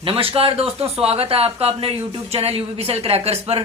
नमस्कार दोस्तों, स्वागत है आपका अपने YouTube चैनल यूपीपीसीएल क्रैकर्स पर।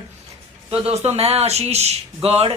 तो दोस्तों, मैं आशीष गौड़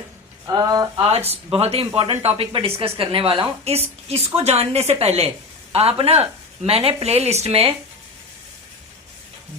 आज बहुत ही इंपॉर्टेंट टॉपिक पर डिस्कस करने वाला हूं। इसको जानने से पहले आप मैंने प्लेलिस्ट में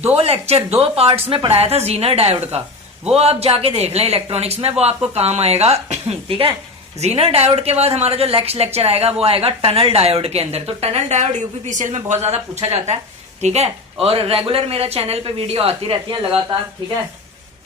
दो पार्ट्स में पढ़ाया था जीनर डायोड का, वो आप जाके देख लें इलेक्ट्रॉनिक्स में, वो आपको काम आएगा। ठीक है। जीनर डायोड के बाद हमारा जो नेक्स्ट लेक्चर आएगा वो आएगा टनल डायोड के अंदर। तो टनल डायोड यूपीपीसीएल में बहुत ज्यादा पूछा जाता है, ठीक है। और रेगुलर मेरा चैनल पे वीडियो आती रहती है लगातार, ठीक है,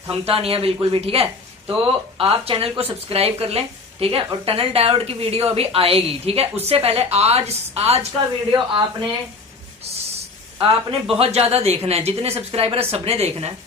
थमता नहीं है बिल्कुल भी, ठीक है। तो आप चैनल को सब्सक्राइब कर लें, ठीक है। और टनल डायोड की वीडियो अभी आएगी, ठीक है। उससे पहले आज का वीडियो आपने बहुत ज्यादा देखना है, जितने सब्सक्राइबर है सबने देखना है।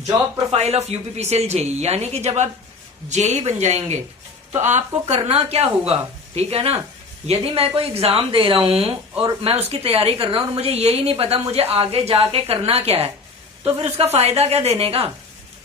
Job profile of UPPCL JE, यानी कि जब आप जेई बन जाएंगे तो आपको करना क्या होगा, ठीक है ना। यदि मैं कोई एग्जाम दे रहा हूं और मैं उसकी तैयारी कर रहा हूं और मुझे यही नहीं पता मुझे आगे जाके करना क्या है, तो फिर उसका फायदा क्या देने का।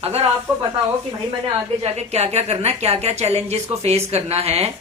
अगर आपको पता हो कि भाई मैंने आगे जाके क्या क्या करना है, क्या क्या चैलेंजेस को फेस करना है,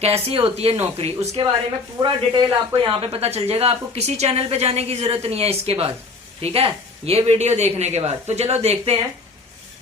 कैसी होती है नौकरी, उसके बारे में पूरा डिटेल आपको यहाँ पे पता चल जाएगा। आपको किसी चैनल पे जाने की जरूरत नहीं है इसके बाद, ठीक है, ये वीडियो देखने के बाद। तो चलो देखते हैं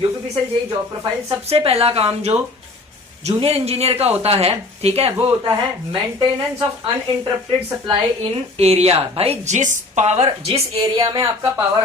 यूपीपीसीएल जेई जॉब प्रोफाइल। सबसे पहला काम जो जूनियर इंजीनियर का होता है, ठीक है, वो होता है maintenance of uninterrupted supply in area. भाई जिस एरिया में आपका पावर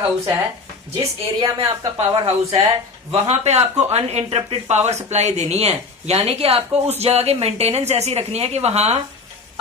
हाउस है वहां पे आपको अनइंटरप्टेड पावर सप्लाई देनी है, यानी कि आपको उस जगह की मेंटेनेंस ऐसी रखनी है कि वहां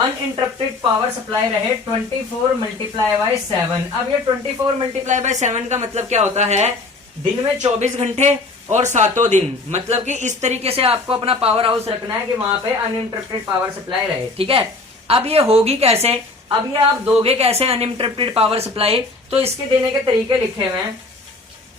अनइंटरप्टेड पावर सप्लाई रहे 24 मल्टीप्लाई बाय 7। अब ये 24 मल्टीप्लाई बाय 7 का मतलब क्या होता है, दिन में 24 घंटे और 7 दिन, मतलब कि इस तरीके से आपको अपना पावर हाउस रखना है कि वहां पे अनइंटरप्टेड पावर सप्लाई रहे, ठीक है। अब ये होगी कैसे, अब ये आप दोगे कैसे अनइंटरप्टेड पावर सप्लाई, तो इसके देने के तरीके लिखे हुए हैं।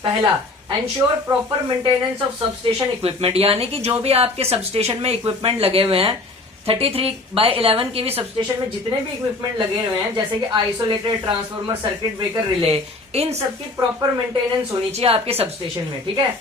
पहला, ensure proper maintenance of substation equipment, यानी कि जो भी आपके सबस्टेशन में इक्विपमेंट लगे हुए हैं, 33/11 के भी सबस्टेशन में जितने भी इक्विपमेंट लगे हुए हैं, जैसे कि isolated, transformer, circuit breaker, relay, इन सबकी प्रॉपर मेंटेनेंस होनी चाहिए आपके सबस्टेशन में, ठीक है।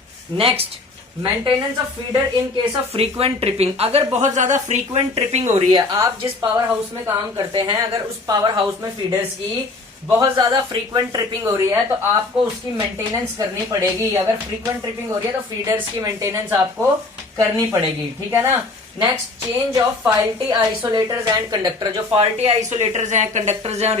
Next, maintenance of feeder in case of frequent tripping. अगर बहुत ज्यादा फ्रीक्वेंट ट्रिपिंग हो रही है, आप जिस पावर हाउस में काम करते हैं, अगर उस पावर हाउस में फीडर्स की बहुत ज्यादा फ्रीक्वेंट ट्रिपिंग हो रही है तो आपको उसकी मेंटेनेंस करनी पड़ेगी। अगर फ्रीक्वेंट ट्रिपिंग हो रही है तो फीडर्स की मेंटेनेंस आपको करनी पड़ेगी, ठीक है ना। Next, change of faulty isolators and conductor. जो फॉल्टी आइसोलेटर्स हैं, कंडक्टर्स हैं और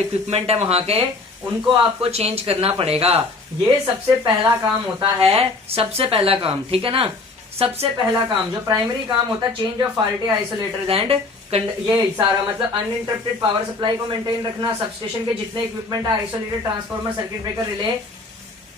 इक्विपमेंट है वहां के, उनको आपको चेंज करना पड़ेगा। ये सबसे पहला काम होता है, सबसे पहला काम, ठीक है ना। सबसे पहला काम जो प्राइमरी काम होता है, change of faulty isolators and ये सारा मतलब अनइंटरप्टेड पावर सप्लाई को मेंटेन रखना, सबस्टेशन के जितने इक्विपमेंट है, isolated, transformer, circuit breaker, relay,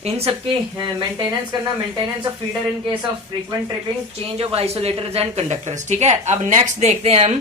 इन सबकी मेंटेनेंस करना, maintenance of feeder in case of frequent tripping, change of isolators and conductors, ठीक है। अब नेक्स्ट देखते हैं हम।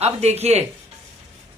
अब देखिए,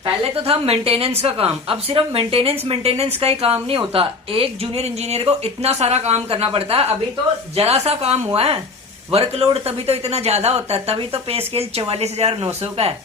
पहले तो था मेंटेनेंस का काम, अब सिर्फ मेंटेनेंस का ही काम नहीं होता, एक जूनियर इंजीनियर को इतना सारा काम करना पड़ता है। अभी तो जरा सा काम हुआ है, वर्कलोड तभी तो इतना ज्यादा होता है, तभी तो पे स्केल 44,900 का है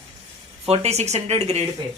4600 ग्रेड पे।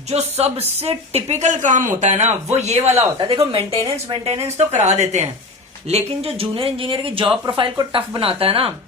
जो सबसे टिपिकल काम होता है ना वो ये वाला होता है। देखो, मेंटेनेंस तो करा देते हैं, लेकिन जो जूनियर इंजीनियर की जॉब प्रोफाइल को टफ बनाता है ना,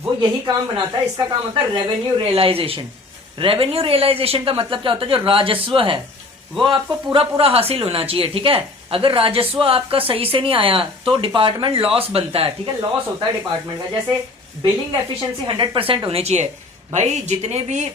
वो यही काम बनाता है। इसका काम होता है रेवेन्यू रियलाइजेशन। रेवेन्यू रियलाइजेशन का मतलब क्या होता है, जो राजस्व है वो आपको पूरा हासिल होना चाहिए, ठीक है। अगर राजस्व आपका सही से नहीं आया तो डिपार्टमेंट लॉस बनता है, ठीक है, लॉस होता है डिपार्टमेंट का। जैसे बिलिंग एफिशिएंसी 100% होनी चाहिए। भाई, जितने भी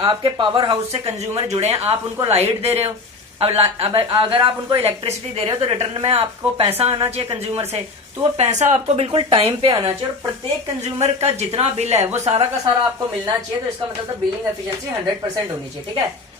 आपके पावर हाउस से कंज्यूमर जुड़े हैं, आप उनको लाइट दे रहे हो, अब अगर आप उनको इलेक्ट्रिसिटी दे रहे हो तो रिटर्न में आपको पैसा आना चाहिए कंज्यूमर से, तो वो पैसा आपको बिल्कुल टाइम पे आना चाहिए और प्रत्येक कंज्यूमर का जितना बिल है वो सारा का सारा आपको मिलना चाहिए। तो इसका मतलब बिलिंग एफिशिएंसी 100% होनी चाहिए, ठीक है।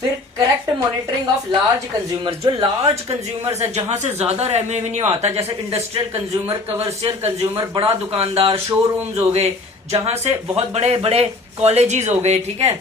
फिर correct monitoring of large consumers. जो लार्ज कंज्यूमर्स है, जहां से ज्यादा रेवेन्यू आता है, जैसे इंडस्ट्रियल कंज्यूमर, कमर्शियल कंज्यूमर, बड़ा दुकानदार, शोरूम्स हो गए, जहां से बहुत बड़े बड़े कॉलेजेस हो गए, ठीक है,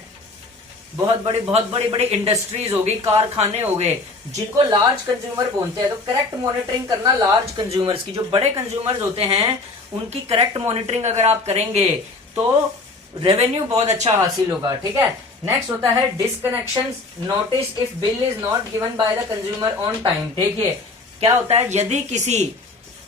बहुत बड़ी इंडस्ट्रीज हो गई, कारखाने हो गए, जिनको लार्ज कंज्यूमर बोलते हैं। तो करेक्ट मॉनिटरिंग करना लार्ज कंज्यूमर्स की, जो बड़े कंज्यूमर्स होते हैं उनकी करेक्ट मॉनिटरिंग अगर आप करेंगे तो रेवेन्यू बहुत अच्छा हासिल होगा, ठीक है। नेक्स्ट होता है disconnection notice if bill is not given by the consumer on time. देखिए क्या होता है, यदि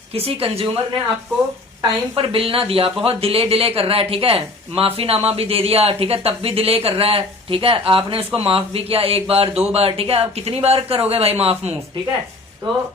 किसी कंज्यूमर ने आपको टाइम पर बिल ना दिया, बहुत डिले कर रहा है, ठीक है, माफीनामा भी दे दिया, ठीक है, तब भी डिले कर रहा है, ठीक है, आपने उसको माफ भी किया 1 बार 2 बार, ठीक है, आप कितनी बार करोगे भाई माफ मूव, ठीक है, तो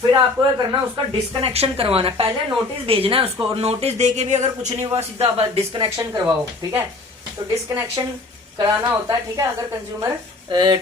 फिर आपको क्या करना, उसका डिस्कनेक्शन करवाना। पहले नोटिस भेजना है उसको, और नोटिस दे के भी अगर कुछ नहीं हुआ सीधा डिस्कनेक्शन करवाओ, ठीक है। तो डिस्कनेक्शन कराना होता है, ठीक है, अगर कंज्यूमर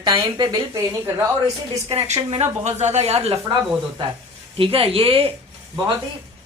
टाइम पे बिल पे नहीं कर रहा। और इसी डिस्कनेक्शन में ना बहुत ज्यादा यार लफड़ा बहुत होता है, ठीक है,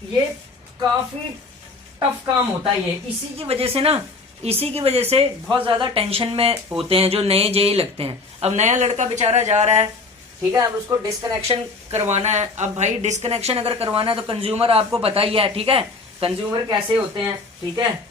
ये काफी टफ काम होता है ये। इसी की वजह से बहुत ज्यादा टेंशन में होते हैं जो नए जेई लगते हैं। अब नया लड़का बेचारा जा रहा है, ठीक है, अब उसको डिस्कनेक्शन करवाना है। अब भाई डिस्कनेक्शन अगर करवाना है तो कंज्यूमर आपको पता ही है, ठीक है, कंज्यूमर कैसे होते हैं, ठीक है,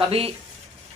कभी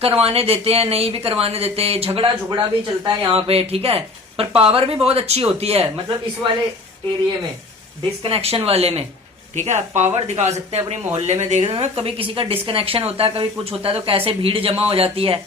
करवाने देते हैं, नहीं भी करवाने देते, झगड़ा भी चलता है यहाँ पे, ठीक है, पर पावर भी बहुत अच्छी होती है, मतलब इस वाले एरिया में, डिस्कनेक्शन वाले में, ठीक है, आप पावर दिखा सकते हैं अपने मोहल्ले में। देख रहे हो ना, कभी किसी का डिस्कनेक्शन होता है, कभी कुछ होता है, तो कैसे भीड़ जमा हो जाती है,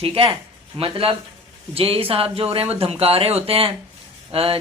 ठीक है, मतलब जेई साहब जो हो रहे हैं वो धमका रहे होते हैं,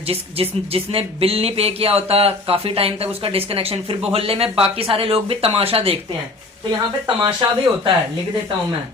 जिसने बिल नहीं पे किया होता काफी टाइम तक, उसका डिस्कनेक्शन, फिर मोहल्ले में बाकी सारे लोग भी तमाशा देखते हैं। तो यहाँ पे तमाशा भी होता है, लिख देता हूं मैं,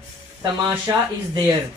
तमाशा इज देयर।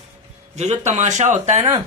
जो तमाशा होता है ना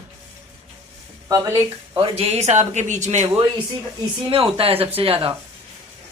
पब्लिक और जेई साहब के बीच में, वो इसी में होता है सबसे ज्यादा।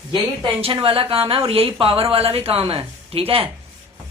यही टेंशन वाला काम है और यही पावर वाला भी काम है, ठीक है।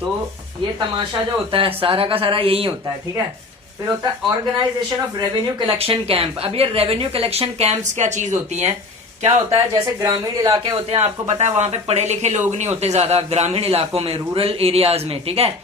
तो ये तमाशा जो होता है सारा का सारा यही होता है, ठीक है। फिर होता है organisation of revenue collection camp. अब ये रेवेन्यू कलेक्शन कैंप्स क्या चीज होती हैं, क्या होता है, जैसे ग्रामीण इलाके होते हैं, आपको पता है वहां पे पढ़े लिखे लोग नहीं होते ज्यादा, ग्रामीण इलाकों में, रूरल एरियाज में, ठीक है,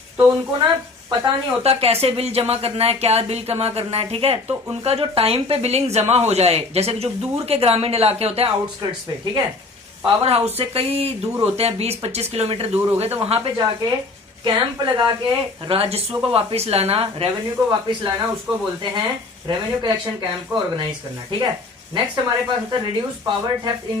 तो उनको ना पता नहीं होता कैसे बिल जमा करना है, क्या बिल जमा करना है, ठीक है। तो उनका जो टाइम पे बिलिंग जमा हो जाए, जैसे जो दूर के ग्रामीण इलाके होते हैं आउटस्कर्ट्स पे, ठीक है, पावर हाउस से कई दूर होते हैं, 20-25 किलोमीटर दूर हो गए, तो वहां पे जाके कैंप लगा के राजस्व को वापस लाना, रेवेन्यू को वापस लाना, उसको बोलते हैं रेवेन्यू कलेक्शन कैंप को ऑर्गेनाइज करना, ठीक है। नेक्स्ट हमारे पास होता है reduce power theft in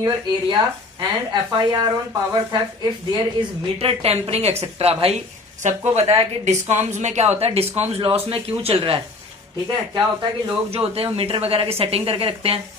your area and FIR on power theft if there is meter tampering etcetera. भाई सबको पता है कि डिस्कॉम्स में क्या होता है, डिस्कॉम्स लॉस में क्यों चल रहा है, ठीक है। क्या होता है कि लोग जो होते हैं मीटर वगैरह की सेटिंग करके रखते हैं,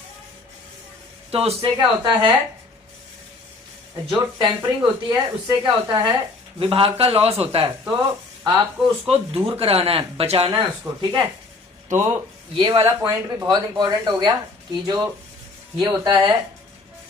तो उससे क्या होता है, जो टेम्परिंग होती है उससे क्या होता है, विभाग का लॉस होता है, तो आपको उसको दूर कराना है, बचाना है उसको, ठीक है। तो ये वाला पॉइंट भी बहुत इंपॉर्टेंट हो गया कि जो ये होता है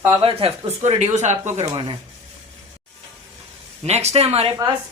पावर थेफ्ट, उसको रिड्यूस आपको करवाना है। नेक्स्ट है हमारे पास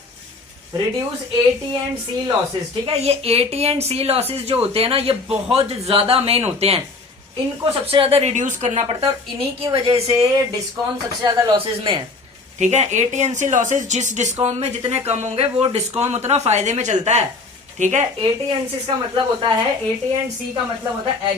रिड्यूस AT&C लॉसेस, ठीक है। ये AT&C लॉसेस जो होते हैं ना, ये बहुत ज्यादा मेन होते हैं, इनको सबसे ज्यादा रिड्यूस करना पड़ता है, और इन्हीं की वजह से डिस्कॉम सबसे ज्यादा लॉसेस में है, ठीक है। AT&C लॉसेस जिस डिस्कॉम में जितने कम होंगे वो डिस्कॉम उतना फायदे में चलता है, ठीक है। AT&C का मतलब होता है, AT&C का मतलब होता है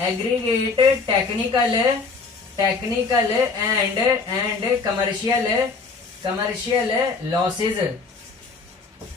aggregate technical and commercial losses,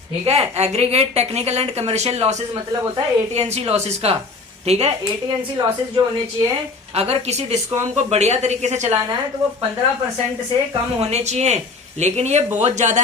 ठीक है। Aggregate technical and commercial losses मतलब होता है AT&C लॉसेज का, ठीक है। AT&C लॉसेज जो होने चाहिए, अगर किसी डिस्कॉम को बढ़िया तरीके से चलाना है तो वो 15% से कम होने चाहिए, लेकिन ये बहुत ज्यादा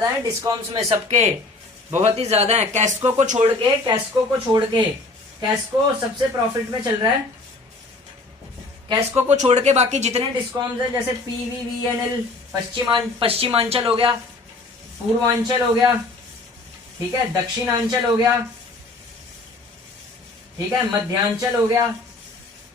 है डिस्कॉम्स में, सबके बहुत ही ज्यादा है। कैस्को को छोड़ के कैस्को सबसे प्रॉफिट में चल रहा है, कैस्को को छोड़ के बाकी जितने डिस्कॉम्स हैं, जैसे PVVNL, पश्चिमांचल हो गया, पूर्वांचल हो गया, ठीक है, दक्षिणांचल हो गया, ठीक है, मध्यांचल हो गया,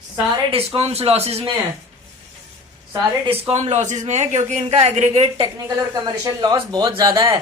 सारे डिस्कॉम्स लॉसेस में है, सारे डिस्कॉम लॉसेस में है, क्योंकि इनका एग्रीगेट टेक्निकल और कमर्शियल लॉस बहुत ज्यादा है,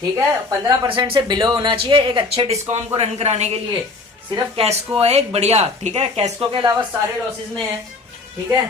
ठीक है। 15% से बिलो होना चाहिए एक अच्छे डिस्कॉम को रन कराने के लिए। सिर्फ कैस्को है एक बढ़िया, ठीक है, कैस्को के अलावा सारे लॉसेस में है, ठीक है,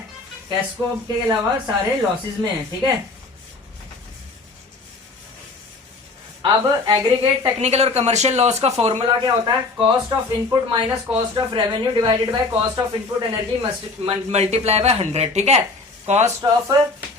कैस्को के अलावा सारे लॉसेस में है, ठीक है। अब एग्रीगेट टेक्निकल और कमर्शियल लॉस का फॉर्मूला क्या होता है, cost of input minus cost of revenue divided by cost of input energy multiply by 100, ठीक है। Cost of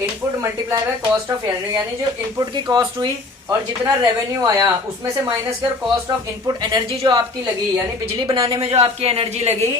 input multiply by cost of energy, यानी जो इनपुट की कॉस्ट हुई और जितना रेवेन्यू आया उसमें से माइनस कर कॉस्ट ऑफ इनपुट एनर्जी जो आपकी लगी, यानी बिजली बनाने में जो आपकी एनर्जी लगी,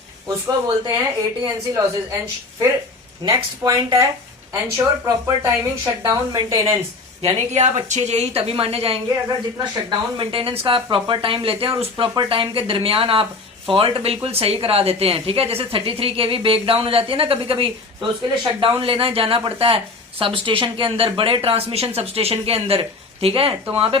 उसको बोलते हैं AT&C लॉसेज। एंड फिर नेक्स्ट पॉइंट है ensure proper timing shutdown maintenance, यानी कि आप अच्छे जेई तभी माने जाएंगे अगर जितना शटडाउन मेंटेनेंस का आप प्रॉपर टाइम लेते हैं और उस प्रॉपर टाइम के दरमियान आप फॉल्ट बिल्कुल सही करा देते हैं, ठीक है। जैसे 33 kV ब्रेक डाउन हो जाती है ना कभी कभी, तो उसके लिए शट डाउन लेना जाना पड़ता है सब स्टेशन के अंदर, बड़े ट्रांसमिशन सब स्टेशन के अंदर, ठीक है। तो वहां पे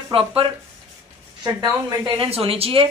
प्रॉपर शट डाउन मेंटेनेंस होनी चाहिए।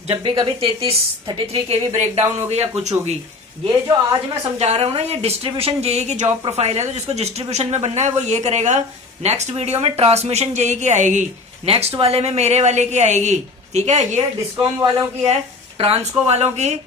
जब भी कभी 33 kV ब्रेक डाउन होगी या कुछ होगी। ये जो आज मैं समझा रहा हूँ ना, ये डिस्ट्रीब्यूशन जेई की जॉब प्रोफाइल है, तो जिसको डिस्ट्रीब्यूशन में बनना है वो ये करेगा। नेक्स्ट वीडियो में ट्रांसमिशन जेई की आएगी, नेक्स्ट वाले में मेरे वाले की आएगी, ठीक है। ये डिस्कॉम वालों की है, ट्रांसको वालों की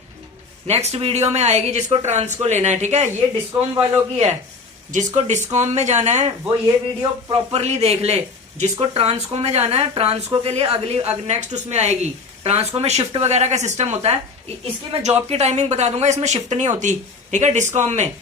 नेक्स्ट वीडियो में आएगी, जिसको ट्रांसको लेना है, ठीक है। ये डिस्कॉम वालों की है, जिसको डिस्कॉम में जाना है वो ये वीडियो प्रॉपरली देख ले। जिसको ट्रांसको में जाना है, ट्रांसको के लिए अगली नेक्स्ट उसमें आएगी। ट्रांसको में शिफ्ट वगैरह का सिस्टम होता है, इसकी मैं जॉब की टाइमिंग बता दूंगा, इसमें शिफ्ट नहीं होती, ठीक है। डिस्कॉम में,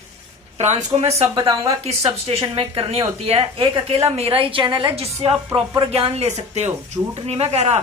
ट्रांसको में सब बताऊंगा किस सब स्टेशन में करनी होती है। एक अकेला मेरा ही चैनल है जिससे आप प्रॉपर ज्ञान ले सकते हो, झूठ नहीं मैं कह रहा।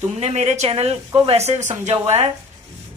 तुमने मेरे चैनल को वैसे समझा हुआ है,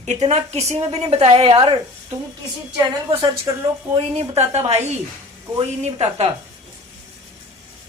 इतना किसी में भी नहीं बताया यार। तुम किसी चैनल को सर्च कर लो, कोई नहीं बताता भाई, कोई नहीं बताता,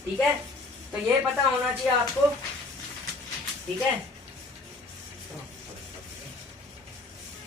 ठीक है। तो ये पता होना चाहिए आपको, ठीक है,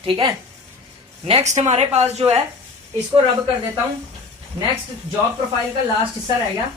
ठीक है। नेक्स्ट हमारे पास जो है, इसको रब कर देता हूं। नेक्स्ट जॉब प्रोफाइल का लास्ट हिस्सा रह गया।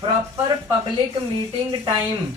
Proper public meeting time.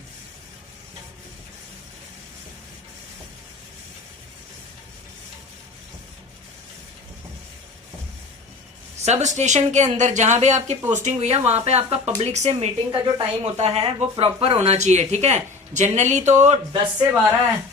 Sub station के अंदर जहां भी आपकी पोस्टिंग हुई है, वहां पे आपका पब्लिक से मीटिंग का जो टाइम होता है वो प्रॉपर होना चाहिए, ठीक है। जनरली तो 10 से 12 है,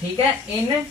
ठीक है। इन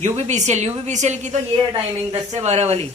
यूबीपीसीएल की तो ये है टाइमिंग 10 से 12 वाली,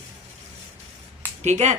ठीक है,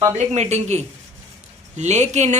पब्लिक मीटिंग की। लेकिन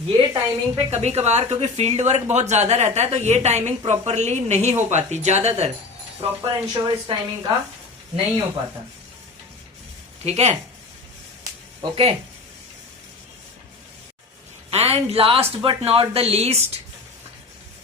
ये टाइमिंग पे कभी कभार, क्योंकि फील्ड वर्क बहुत ज्यादा रहता है, तो ये टाइमिंग प्रॉपरली नहीं हो पाती, ज्यादातर प्रॉपर इंश्योर इस टाइमिंग का नहीं हो पाता, ठीक है, okay. And last but not the least,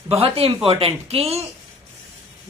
बहुत ही इंपॉर्टेंट, कि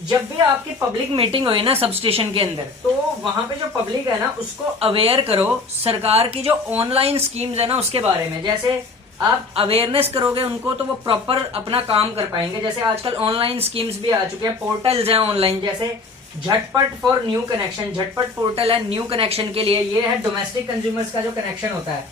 जब भी आपकी पब्लिक मीटिंग हुई ना सब स्टेशन के अंदर, तो वहां पे जो पब्लिक है ना उसको अवेयर करो सरकार की जो ऑनलाइन स्कीम्स है ना उसके बारे में। जैसे आप अवेयरनेस करोगे उनको, तो वो प्रॉपर अपना काम कर पाएंगे। जैसे आजकल ऑनलाइन स्कीम्स भी आ चुके हैं, पोर्टल्स हैं ऑनलाइन, जैसे झटपट फॉर न्यू कनेक्शन, झटपट पोर्टल है न्यू कनेक्शन के लिए। ये है डोमेस्टिक कंज्यूमर्स का जो कनेक्शन होता है,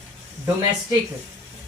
डोमेस्टिक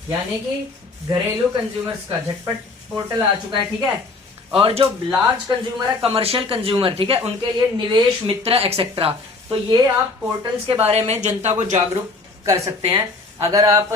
यानी कि घरेलू कंज्यूमर्स का झटपट पोर्टल आ चुका है, ठीक है। और जो लार्ज कंज्यूमर है, कमर्शियल कंज्यूमर, ठीक है, उनके लिए निवेश मित्र एक्सेट्रा। तो ये आप पोर्टल्स के बारे में जनता को जागरूक कर सकते हैं अगर आप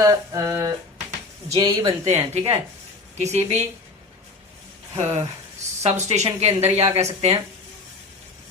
जेई बनते हैं, ठीक है, किसी भी सब स्टेशन के अंदर, या कह सकते हैं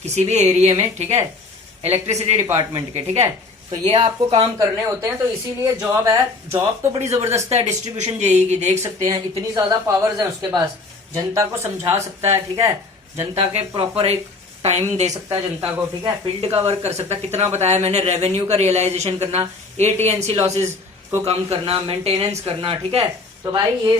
किसी भी एरिया में, ठीक है, इलेक्ट्रिसिटी डिपार्टमेंट के, ठीक है। तो ये आपको काम करने होते हैं, तो इसीलिए जॉब है। जॉब तो बड़ी जबरदस्त है डिस्ट्रीब्यूशन जेई की, देख सकते हैं इतनी ज्यादा पावर्स है उसके पास, जनता को समझा सकता है, ठीक है, जनता के प्रॉपर एक टाइम दे सकता है जनता को, ठीक है, फील्ड का वर्क कर सकता है। कितना बताया मैंने, रेवेन्यू का रियलाइजेशन करना, एटीएनसी लॉसेज को कम करना, मेंटेनेंस करना, ठीक है। तो भाई ये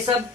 सब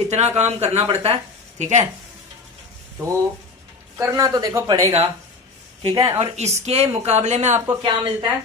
इतना काम करना पड़ता है, ठीक है, तो करना तो देखो पड़ेगा, ठीक है। और इसके मुकाबले में आपको क्या मिलता है,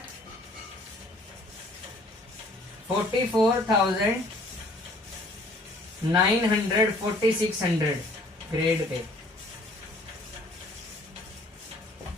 44,900 4600 ग्रेड पे,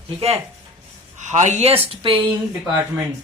ठीक है, हाईएस्ट पेइंग डिपार्टमेंट।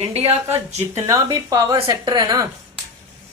इंडिया का जितना भी पावर सेक्टर है ना,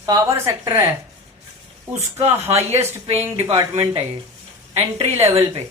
पावर सेक्टर है, उसका हाईएस्ट पेइंग डिपार्टमेंट है ये, एंट्री लेवल पे।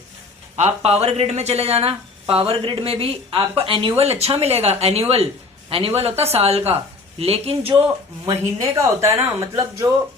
आप पावर ग्रिड में चले जाना, पावर ग्रिड में भी आपको एनुअल अच्छा मिलेगा, एनुअल होता साल का, लेकिन जो महीने का होता है ना, मतलब जो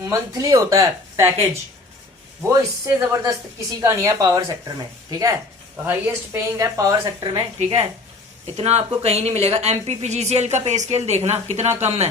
मंथली होता है पैकेज, वो इससे जबरदस्त किसी का नहीं है पावर सेक्टर में, ठीक है। तो हाईएस्ट पेइंग है पावर सेक्टर में, ठीक है, इतना आपको कहीं नहीं मिलेगा। एमपीपीजीसीएल का पे स्केल देखना कितना कम है,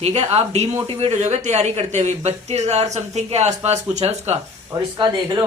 ठीक है, आप डीमोटिवेट हो जाओगे तैयारी करते हुए। 32,000 समथिंग के आसपास कुछ है उसका, और इसका देख लो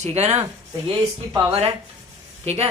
ठीक है ना। तो ये इसकी पावर है, ठीक है।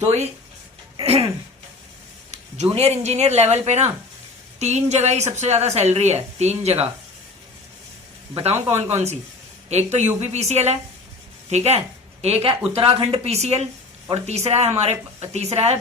तो जूनियर इंजीनियर लेवल पे ना 3 जगह ही सबसे ज्यादा सैलरी है, 3 जगह बताऊं कौन कौन सी। एक तो यूपी पीसीएल है, ठीक है, एक है उत्तराखंड पीसीएल, और तीसरा है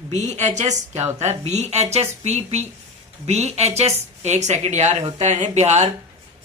बीएचएस क्या होता है, बीएचएस एक सेकंड यार होता है, बिहार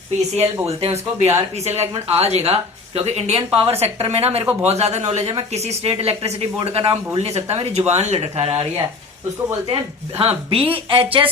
पीसीएल बोलते हैं उसको, बिहार पीसीएल का एक मिनट आ जाएगा, क्योंकि इंडियन पावर सेक्टर में ना मेरे को बहुत ज्यादा नॉलेज है, मैं किसी स्टेट इलेक्ट्रिसिटी बोर्ड का नाम भूल नहीं सकता, मेरी जुबान लड़खड़ा रही है। उसको बोलते हैं हाँ बीएचएस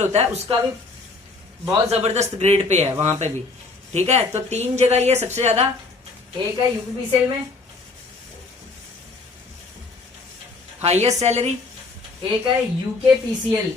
होता है, उसका भी बहुत जबरदस्त ग्रेड पे है वहां पे भी, ठीक है। तो 3 जगह ये सबसे ज्यादा, एक है यूपीपीसीएल में हाईएस्ट सैलरी, एक है यूकेपीसीएल,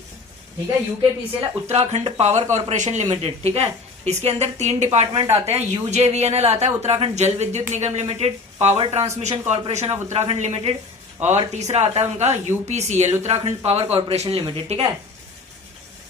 ठीक है, यूकेपीसीएल है उत्तराखंड पावर कॉर्पोरेशन लिमिटेड, ठीक है। इसके अंदर 3 डिपार्टमेंट आते हैं, यूजेवीएनएल आता है Uttarakhand Jal Vidyut Nigam limited, power transmission corporation of Uttarakhand limited, और तीसरा आता है उनका UPCL Uttarakhand power corporation limited, ठीक है।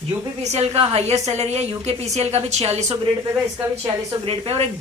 यूपीपीसीएल का हाईएस्ट सैलरी है, यूकेपीसीएल का भी 4600 ग्रेड पे है, इसका भी 4600 ग्रेड पे, और एक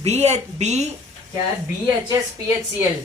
बीएचएसपीएचसीएल,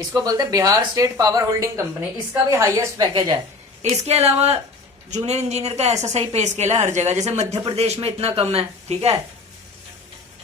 इसको बोलते हैं Bihar state power holding company, इसका भी हाईएस्ट पैकेज है। इसके अलावा जूनियर इंजीनियर का ऐसा सही पे स्केल है हर जगह, जैसे मध्य प्रदेश में इतना कम है, ठीक है,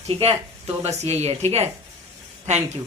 ठीक है। तो बस यही है, ठीक है, थैंक यू।